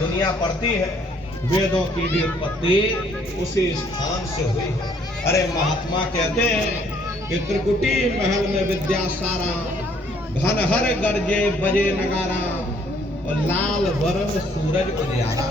दुनिया पड़ती है, वेदों की भी उत्पत्ति उसी स्थान से हुई है। अरे महात्मा कहते हैं कि त्रिकुटी महल में विद्या सारा, घन हर गरजे बजे नगारा, और लाल वरण सूरज उजियारा।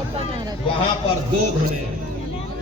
वहां पर दो धुने,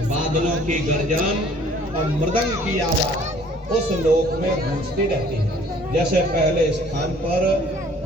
बादलों की गर्जन और मृदंग की आवाज उस लोक में गूंजती रहती है। जैसे पहले स्थान पर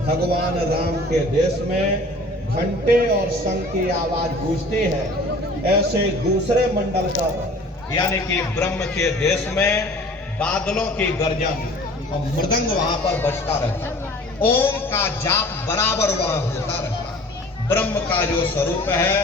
भगवान राम के देश में घंटे और शंख की आवाज गूंजती है, ऐसे दूसरे मंडल पर यानी कि ब्रह्म के देश में बादलों की गर्जन और मृदंग वहां पर बजता रहता है। ओम का जाप बराबर वहां होता रहता है। ब्रह्म का जो स्वरूप है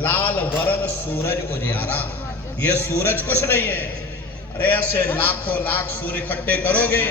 लाल वरण सूरज उजियारा। ये सूरज कुछ नहीं है, अरे ऐसे लाखों लाख सूर्य इकट्ठे करोगे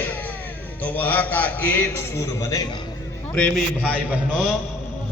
तो वहां का एक सूर्य बनेगा। प्रेमी भाई बहनों,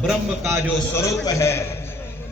ब्रह्म का जो स्वरूप है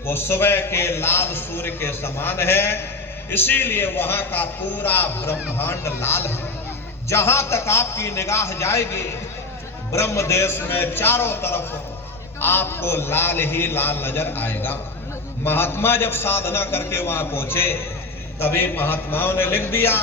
वो सुबह के लाल सूर्य के समान है, इसीलिए वहां का पूरा ब्रह्मांड लाल है। जहां तक आपकी निगाह जाएगी ब्रह्म देश में चारों तरफ आपको लाल ही लाल नजर आएगा। महात्मा जब साधना करके वहां पहुंचे तभी महात्माओं ने लिख दिया,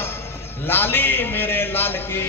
लाली मेरे लाल की,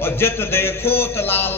और जित देखो तो लाल,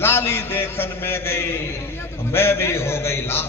लाली देखन में गई मैं भी हो गई लाल।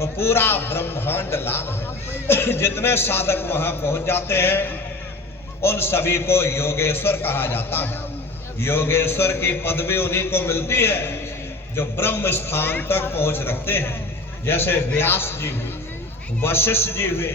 और पूरा ब्रह्मांड लाल है। जितने साधक वहां पहुंच जाते हैं उन सभी को योगेश्वर कहा जाता है। योगेश्वर की पदवी उन्हीं को मिलती है जो ब्रह्म स्थान तक पहुंच रखते हैं। जैसे व्यास जी हुए, वशिष्ठ जी हुए,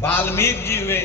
वाल्मीकि जी हुए,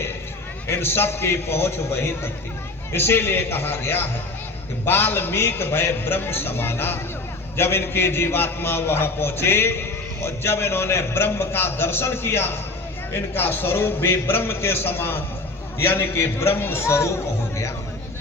इन सब की पहुंच वहीं तक थी। इसीलिए कहा गया है कि वाल्मीकि भय ब्रह्म समाना। जब इनकी जीवात्मा वहां पहुंचे और जब इन्होंने ब्रह्म का दर्शन किया, इनका स्वरूप भी ब्रह्म के समान यानी कि ब्रह्म स्वरूप हो गया।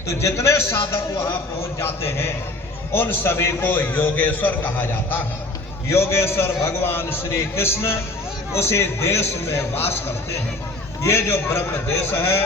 तो जितने साधक वहां पहुंच जाते हैं उन सभी को योगेश्वर कहा जाता है। योगेश्वर भगवान श्री कृष्ण उसी देश में वास करते हैं। ये जो ब्रह्म देश है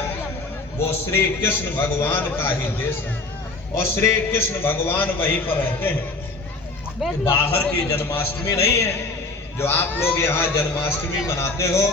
वो श्री कृष्ण भगवान का ही देश है और श्री कृष्ण भगवान वहीं पर रहते हैं। बाहर की जन्माष्टमी नहीं है जो आप लोग यहाँ जन्माष्टमी मनाते हो,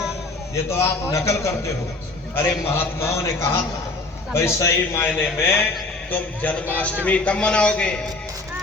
ये तो आप नकल करते हो। अरे महात्माओं ने कहा था भाई सही मायने में तुम जन्माष्टमी कब मनाओगे?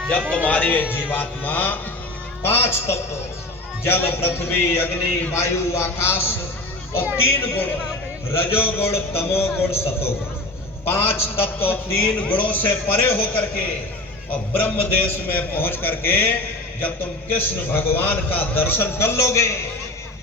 जब तुम्हारी जीवात्मा पांच तत्व जल पृथ्वी अग्नि वायु आकाश और तीन गुण रजोगुण तमोगुण सतोगुण, पांच तत्व तीन गुणों से परे होकर के और ब्रह्म देश में पहुंच करके जब तुम कृष्ण भगवान का दर्शन कर लोगे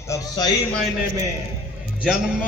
तब सही मायने में जन्म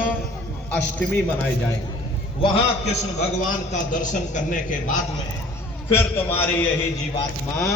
अष्टमी मनाई जाएगी। वहां कृष्ण भगवान का दर्शन करने के बाद में फिर तुम्हारी यही जीवात्मा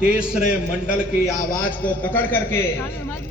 तीसरे मंडल की आवाज को पकड़ करके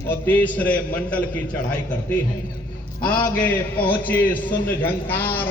और तीसरे मंडल की चढ़ाई करती है। आगे पहुंचे सुन झंकार,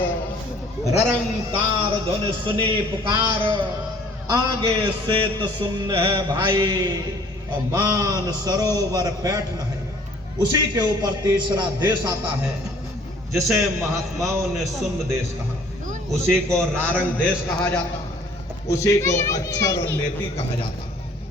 ररंकार धुन सुनी पुकार, आगे से तो सुन है भाई और मान सरोवर बैठना है। उसी के ऊपर तीसरा देश आता है जिसे महात्माओं ने सुन्न देश कहा, उसी को रारंग देश कहा जाता, उसी को अक्षर और नेति कहा जाता।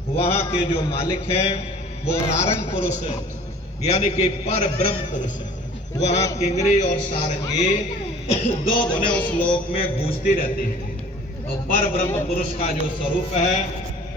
वहां के जो मालिक हैं वो रारंग पुरुष यानी कि पर ब्रह्म पुरुष। वहां किंगरी और सारंगी दो धुनें उस लोक में गूंजती रहती है। और पर ब्रह्म पुरुष का जो स्वरूप है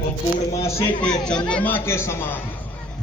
वो पूर्णमासी के चंद्रमा के समान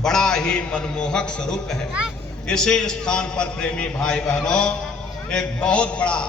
बड़ा ही मनमोहक स्वरूप है। इसी स्थान पर प्रेमी भाई बहनों एक बहुत बड़ा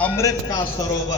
अमृत का सरोवर